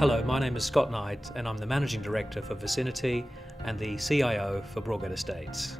Hello, my name is Scott Knight and I'm the Managing Director for Vicinity and the CIO for Broadgate Estates.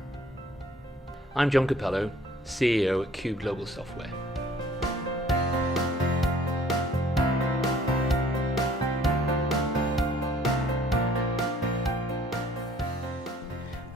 I'm John Capello, CEO at Cube Global Software.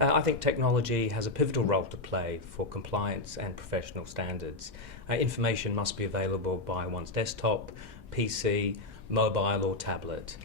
I think technology has a pivotal role to play for compliance and professional standards. Information must be available by one's desktop, PC, mobile or tablet.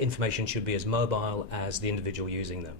Information should be as mobile as the individual using them.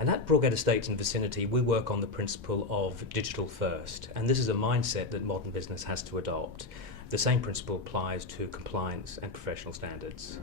And at Broadgate Estates and Vicinity, we work on the principle of digital first, and this is a mindset that modern business has to adopt. The same principle applies to compliance and professional standards.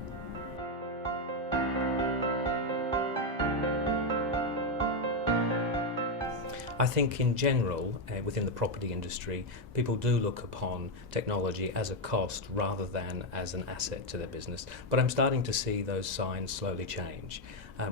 I think in general, within the property industry, people do look upon technology as a cost rather than as an asset to their business. But I'm starting to see those signs slowly change.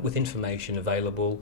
With information available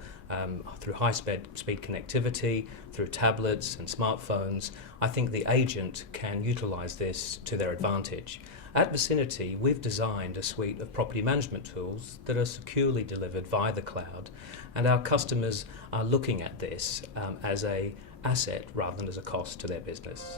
through high-speed connectivity, through tablets and smartphones, I think the agent can utilise this to their advantage. At Vicinity, we've designed a suite of property management tools that are securely delivered via the cloud, and our customers are looking at this as an asset rather than as a cost to their business.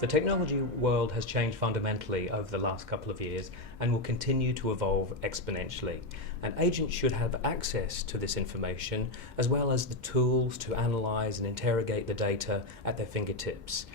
The technology world has changed fundamentally over the last couple of years and will continue to evolve exponentially. An agent should have access to this information as well as the tools to analyse and interrogate the data at their fingertips,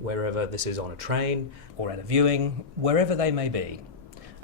wherever this is on a train or at a viewing, wherever they may be.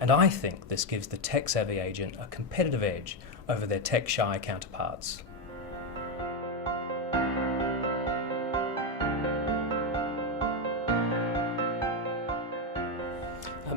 And I think this gives the tech-savvy agent a competitive edge over their tech-shy counterparts.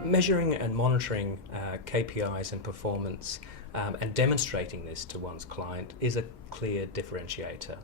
Measuring and monitoring KPIs and performance and demonstrating this to one's client is a clear differentiator.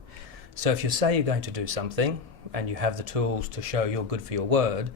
So if you say you're going to do something and you have the tools to show you're good for your word,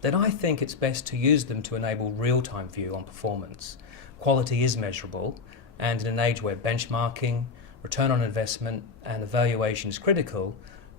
then I think it's best to use them to enable real-time view on performance. Quality is measurable, and in an age where benchmarking, return on investment and evaluation is critical,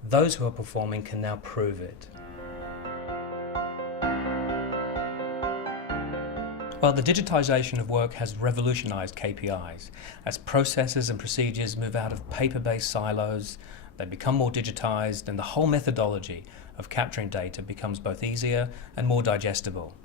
those who are performing can now prove it. Well, the digitisation of work has revolutionised KPIs. As processes and procedures move out of paper-based silos, they become more digitised, and the whole methodology of capturing data becomes both easier and more digestible.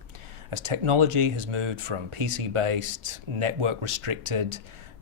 As technology has moved from PC-based, network-restricted,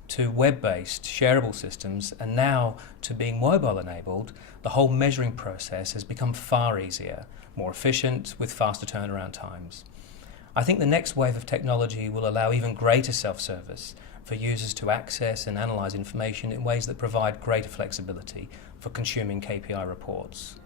to web-based, shareable systems, and now to being mobile-enabled, the whole measuring process has become far easier, more efficient, with faster turnaround times. I think the next wave of technology will allow even greater self-service for users to access and analyse information in ways that provide greater flexibility for consuming KPI reports.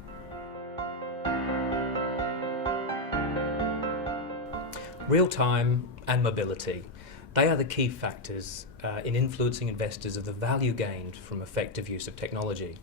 Real-time and mobility. They are the key factors in influencing investors of the value gained from effective use of technology.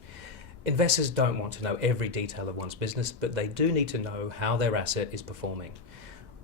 Investors don't want to know every detail of one's business, but they do need to know how their asset is performing.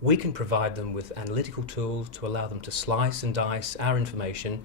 We can provide them with analytical tools to allow them to slice and dice our information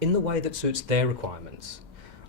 in the way that suits their requirements.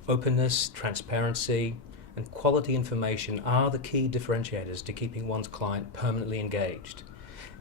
Openness, transparency, and quality information are the key differentiators to keeping one's client permanently engaged.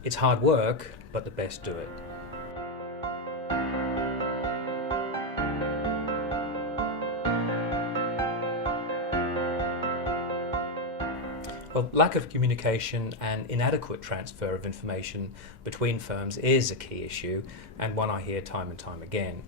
It's hard work, but the best do it. Well, lack of communication and inadequate transfer of information between firms is a key issue, and one I hear time and time again.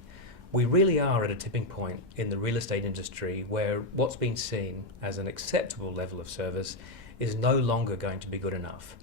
We really are at a tipping point in the real estate industry where what's been seen as an acceptable level of service is no longer going to be good enough.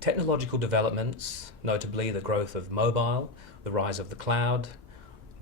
Technological developments, notably the growth of mobile, the rise of the cloud,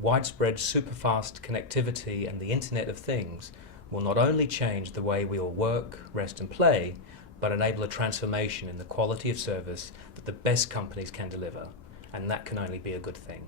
widespread super-fast connectivity and the Internet of Things will not only change the way we all work, rest and play, but enable a transformation in the quality of service that the best companies can deliver, and that can only be a good thing.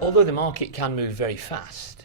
Although the market can move very fast,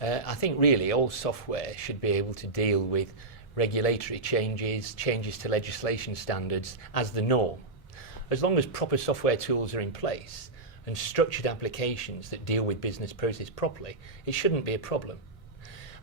I think really all software should be able to deal with regulatory changes, changes to legislation standards as the norm. As long as proper software tools are in place and structured applications that deal with business process properly, it shouldn't be a problem.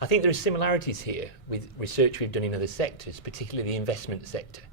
I think there are similarities here with research we've done in other sectors, particularly the investment sector,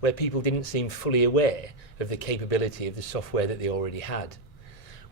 where people didn't seem fully aware of the capability of the software that they already had.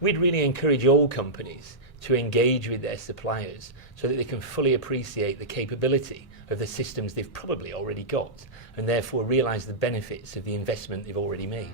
We'd really encourage all companies to engage with their suppliers so that they can fully appreciate the capability of the systems they've probably already got and therefore realise the benefits of the investment they've already made.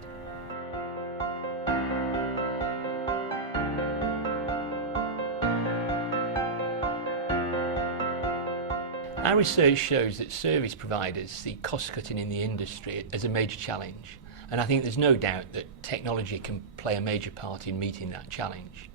Our research shows that service providers see cost cutting in the industry as a major challenge, and I think there's no doubt that technology can play a major part in meeting that challenge.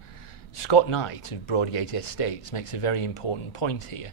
Scott Knight of Broadgate Estates makes a very important point here.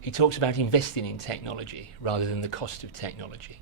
He talks about investing in technology rather than the cost of technology.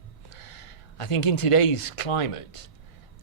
I think in today's climate,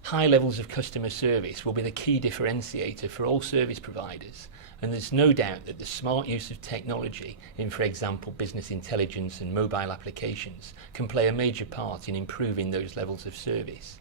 high levels of customer service will be the key differentiator for all service providers, and there's no doubt that the smart use of technology in, for example, business intelligence and mobile applications can play a major part in improving those levels of service.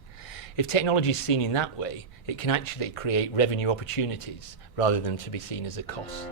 If technology is seen in that way, it can actually create revenue opportunities rather than to be seen as a cost.